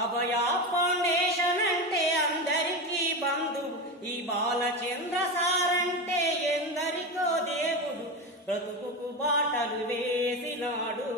అభయ foundation అంటే అందరికీ బంధు, ఈ బాలచంద్ర సార్ అంటే ఎందరికో దేవుడు, బ్రతుకుకు బాటలు వేసినాడు.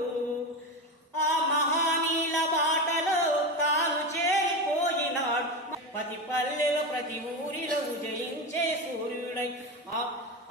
ఆ మహానీల బాటలో తాను చేరిపోయినాడు. ప్రతి పల్లెలో ప్రతి ఊరిలో జయించే సూర్యుడై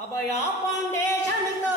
అభయ ఫౌండేషన్ తో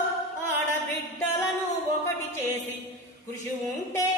ఆడబిడ్డలను ఒకటి చేసి కృషి ఉంటే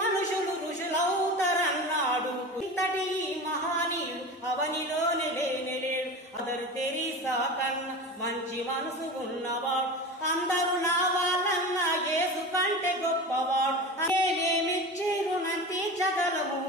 మనుషులు ఋషులవుతారన్నాడు. ఇంతటి మహానీయుడు అవనిలోనే లేనేలేడు. అదరు తెరీసా కన్నా మంచి మనసు ఉన్నవాడు, అందరూ నా వాళ్ళన్నా యేసు కంటే గొప్పవాడు. నేనేమిచ్చి రుణం తీర్చగలము,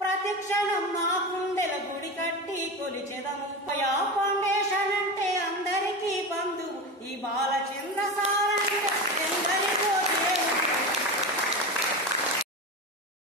ప్రతి క్షణం మా గుండెల గుడి కట్టి కొలిచెదము. అభయ ఫౌండేషన్ అంటే అందరికీ బంధువు, ఈ బాలచంద్ర సార్ అంటే ఎందరికో